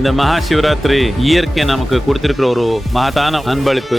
இந்த மகா சிவராத்திரி இயற்கை நமக்கு கொடுத்திருக்கிற ஒரு மகத்தான அன்பளிப்பு.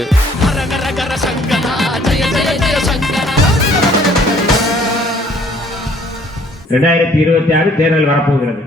2026 தேர்தல் வரப்போகிறது.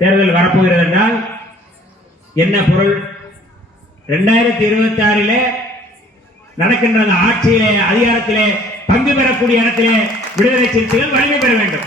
தேர்தல் வரப்போகிறது என்றால் என்ன பொருள்? 2026 நடக்கின்ற ஆட்சியிலே அதிகாரத்திலே பங்கு பெறக்கூடிய இடத்திலே விடுதலை சிறுத்தைகள் வலிமை பெற வேண்டும்.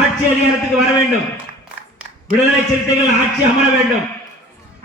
ஆட்சி அதிகாரத்துக்கு வர வேண்டும். விடுதலை சிறுத்தைகள் ஆட்சி அமர வேண்டும்.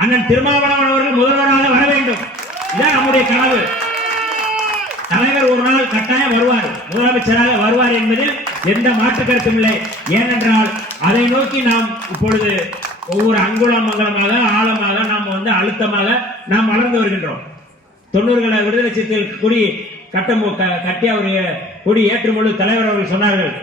அண்ணன் திருமாவளவன் அவர்கள் முதல்வராக வர வேண்டும். இதுதான் நம்முடைய கனவு. தலைவர் ஒரு நாள் கட்டாயம் வருவார், முதலமைச்சராக வருவார் என்பதில் எந்த மாற்று கருத்தும் இல்லை. ஏனென்றால் அதை நோக்கி நாம் இப்பொழுது ஒவ்வொரு அங்குலம் மங்கலமாக ஆழமாக நாம் அழுத்தமாக நாம் வளர்ந்து வருகின்றோம். 90கள விடுதலை சிறுத்தைகள் கொடி கட்டி அவருடைய கொடி ஏற்றும்பொழுது தலைவர் அவர்கள் சொன்னார்கள்,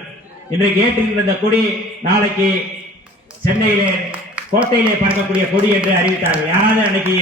இன்றைக்கு ஏற்றுகின்ற இந்த கொடி நாளைக்கு சென்னையிலே கோட்டையிலே பறக்கக்கூடிய கொடி என்று அறிவித்தார்கள். யாராவது அன்னைக்கு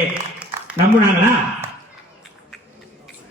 நம்புனாங்களா?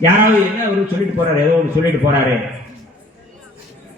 யாராவது என்ன அவரு சொல்லிட்டு போறாரு, ஏதோ ஒன்று சொல்லிட்டு போறாரு,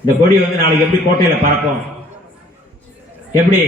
இந்த கொடி நாளைக்கு எப்படி கோட்டையில பறக்கும் எப்படி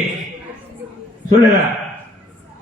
சொல்லுற?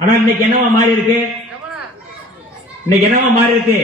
ஆனா இன்னைக்கு என்னவா மாறி இருக்கு? இன்னைக்கு என்னவா மாறி இருக்கு?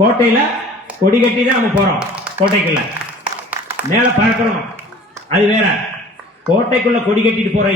கோட்டையில கொடி கட்டி தான் நம்ம போறோம். கோட்டைக்குள்ள மேல பறக்கிறோம், அது வேற. கோட்டைக்குள்ள கொடி கட்டிட்டு போற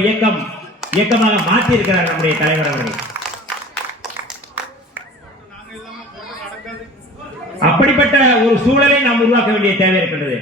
இயக்கமாக மாற்றி இருக்கிறார் நம்முடைய தலைவர் அவர்கள். அப்படிப்பட்ட ஒரு சூழலை நாம் உருவாக்க வேண்டிய தேவை இருக்கிறது.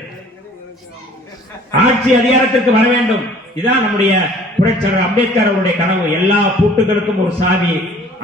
ஆட்சி அதிகாரத்திற்கு வர வேண்டும். இதுதான் நம்முடைய புரட்சியாளர் அம்பேத்கர் அவருடைய கனவு. எல்லா பூட்டுகளுக்கும் ஒரு சாவி,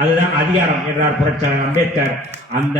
அதுதான் அதிகாரம் என்றார் புரட்சியாளர் அம்பேத்கர். அந்த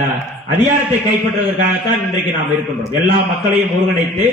அதிகாரத்தை கைப்பற்றுவதற்காகத்தான் இன்றைக்கு நாம் இருக்கின்றோம். எல்லா மக்களையும் ஒருங்கிணைத்து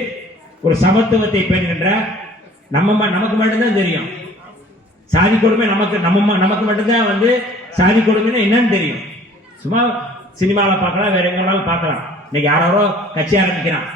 ஒரு சமத்துவத்தை பெறுகின்ற நமக்கு மட்டும்தான் தெரியும் சாதி கொடுமை. நமக்கு மட்டும்தான் சாதி கொடுமைன்னு என்னன்னு தெரியும். சும்மா சினிமாவில் பார்க்கலாம், வேற எங்கனாலும் பார்க்கலாம். இன்னைக்கு யாரோ கட்சி ஆரம்பிக்கிறான்,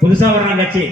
புதுசா வர்றான் கட்சி,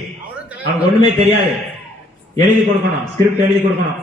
அவனுக்கு ஒண்ணுமே தெரியாது. எழுதி கொடுக்கணும், ஸ்கிரிப்ட் எழுதி கொடுக்கணும்.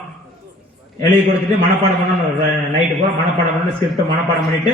எழுதி கொடுத்துட்டு மனப்பாடம் பண்ணணும். நைட்டு பூரா மனப்பாடம் பண்ணி ஸ்கிரிப்ட் மனப்பாடம் பண்ணிட்டு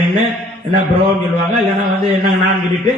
நின்று என்ன ப்ரோன்னு சொல்லுவாங்க, இல்லைன்னா என்ன நான் சொல்லிட்டு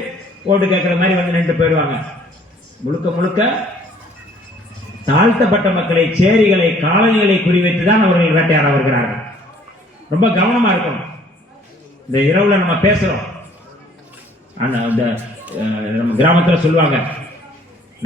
ஓட்டு கேட்கிற மாதிரி நின்று போயிடுவாங்க. முழுக்க முழுக்க தாழ்த்தப்பட்ட மக்களை, சேரிகளை, காலனிகளை குறிவைத்து தான் அவர்கள் வேட்டையாட வருகிறார்கள். ரொம்ப கவனமா இருக்கணும். இந்த இரவுல நம்ம பேசுறோம், நம்ம கிராமத்தில் சொல்லுவாங்க,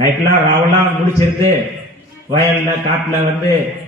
நைட்லாம் ராவெல்லாம் முடிச்சிருந்து வயல்ல காட்டுல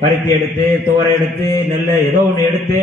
பருத்தி எடுத்து தோரை எடுத்து நெல் ஏதோ ஒன்று எடுத்து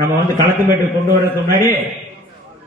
நம்ம களத்து மேட்டு கொண்டு வரதுக்கு முன்னாடி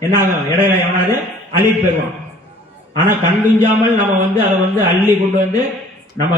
என்ன ஆகும்? இடையில எவனாவது அள்ளிட்டு போயிடுவோம். ஆனா கண்டுஞ்சாமல் நம்ம அதை அள்ளி கொண்டு நம்ம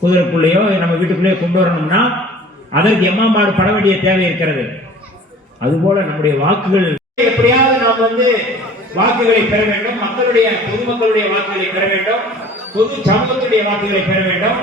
குதிரைக்குள்ளேயோ நம்ம வீட்டுக்குள்ளேயோ கொண்டு வரணும்னா அதற்கு எம்மாம்பாடு பட வேண்டிய தேவை இருக்கிறது. அதுபோல நம்முடைய வாக்குகள் எப்படியாவது நாம் வாக்குகளை பெற வேண்டும். பொதுமக்களுடைய வாக்குகளை பெற வேண்டும். பொது சமூகத்துடைய வாக்குகளை பெற வேண்டும்.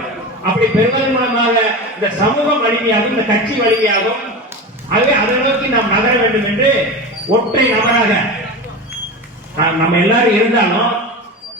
அப்படி பெறுவதன் மூலமாக இந்த சமூகம் வலிமையாகும், இந்த கட்சி வலிமையாகும். ஆகவே அதை நோக்கி நாம் நகர வேண்டும் என்று ஒற்றை நபராக நம்ம எல்லாரும் இருந்தாலும்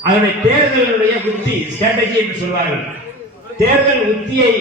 அதனுடைய தேர்தலுடைய உத்தி, ஸ்ட்ராட்டஜி என்று சொல்வார்கள். தேர்தல் உத்தியை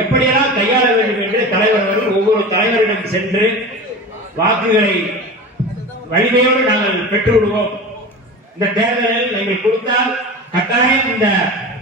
எப்படியெல்லாம் கையாள வேண்டும் என்று தலைவர் அவர்கள் ஒவ்வொரு தலைவரிடம் சென்று வாக்குகளை வலிமையோடு நாங்கள் பெற்றுவிடுவோம், இந்த தேர்தலில் நீங்கள் கொடுத்தால் கட்டாயம் இந்த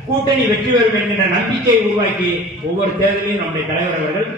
கூட்டணி வெற்றி பெறும் என்கின்ற நம்பிக்கையை உருவாக்கி ஒவ்வொரு தேர்தலையும் நம்முடைய தலைவர் அவர்கள்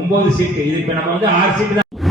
9 சீட்டு, இது இப்ப நம்ம 6 சீட்டு தான்